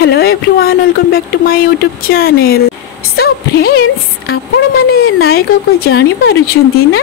Hello everyone, welcome back to my YouTube channel. So friends, आपण माने नायक को जानी पारुछंती ना?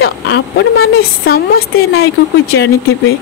तो आपण माने समस्ते नायक को जानिथिबे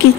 कि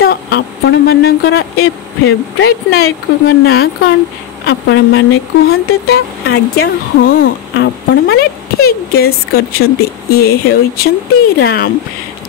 तो आपण मानकर ए फेवरेट नायक को ना कौन आपण माने कहंतु तो? आज्ञा हाँ, आपण माने ठीक गेस करछंती। ये हेउछंती राम।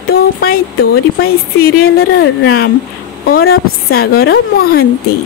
तो पाई तोरी पाई सीरियल राम और अब सागर महांती।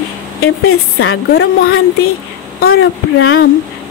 एबे सागर महांती और अब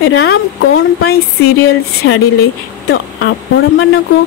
राम कौन पाई सीरियल छाड़िले तो आपण मानको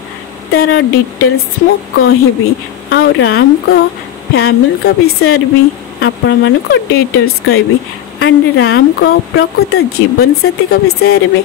तार डिटेल्स मु कहबी आ राम को फैमिली का विषय भी आपण मानको डिटेल्स कहबी एंड राम को प्रकृत जीवन साथी का विषय भी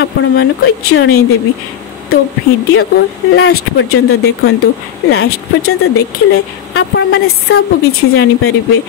आपण मानको जणै देबी। तो वीडियो को लास्ट पर्यंत देखंतु। लास्ट पर्यंत देखिले आपण माने सब किछि जानि परिबे।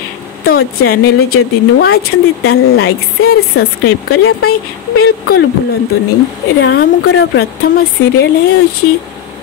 तो चैनल जदि नुआ अछंती ता लाइक शेयर सब्सक्राइब करिया पई बिल्कुल भूलंतुनी। राम कर प्रथम सीरियल हेउची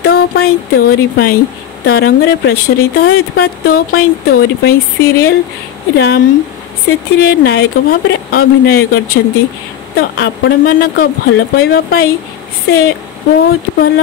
तो पई तोरी पई। तरंग रे प्रसारित होइतबा तो पई तोरी पई सीरियल राम सेथिरे नायक भाव रे अभिनय करछंती। तो आपण मानक भल पाइबा पाई से बहुत भल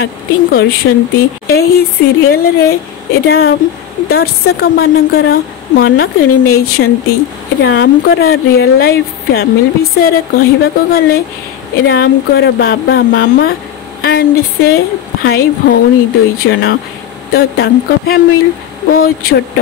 एक्टिंग करछंती। एही सीरियल रे राम दर्शक मानकर मन किणी नेछंती। राम कर रियल लाइफ फैमिली विषय रे कहिबा को गले राम कर बाबा मामा एंड से भाई भौणी दुई जन। तो तांको फैमिली बहुत छोट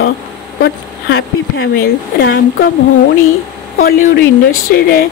बट हैप्पी फैमिली। राम को भौणी हॉलीवुड इंडस्ट्री रे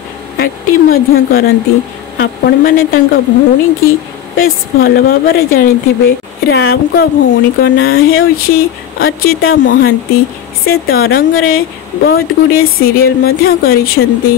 एक्टिंग मध्य करंती। आपण माने तांको भौणी की बेस भल भाव जानिथिबे। राम को भौणी को ना हेउची अर्चिता महांती। से तरंग रे बहुत गुड़िए सीरियल मध्य करिसंती।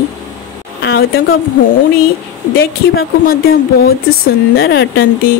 आउ तांको भौणी देखिबाकू मध्य बहुत सुंदर अटंती।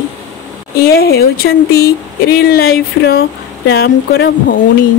ये हेउचंती रियल लाइफ रो राम कर भौणी।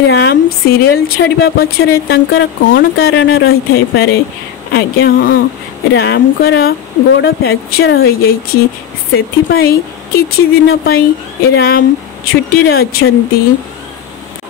राम सीरियल छाड़िबा पछरे तांकर कौन कारण रही थाई पारे? आज्ञा हाँ, राम कर गोड़ फ्रैक्चर हो जाइछि। सेथिपाई किछि दिन पाई राम छुट्टी रे अछंती।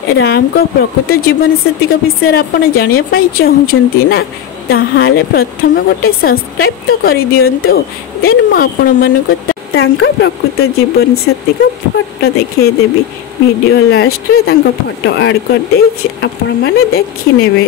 राम को प्रकृत जीवन साथी का विषय आपण जानिया पाई चाहुचंती ना? ताहाले प्रथम गोटे सब्सक्राइब तो करि दियंतु। देन म आपण मानको तांका प्रकृत जीवन साथी का फोटो देखै देबी। वीडियो लास्ट रे तांका फोटो ऐड कर देछि, आपण माने देखि नेबे।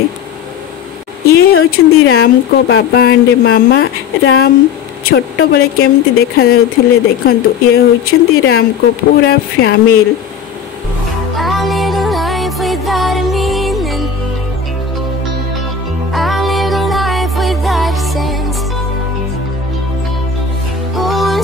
ये होछंती राम को बाबा एंड मामा। राम छोट बड़े केमती देखा जाउथिले देखंतु। ये होछंती राम को पूरा family.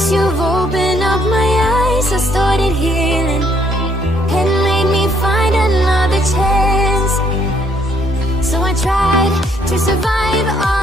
You've opened up my eyes, I started healing and made me find another chance. So I tried to survive all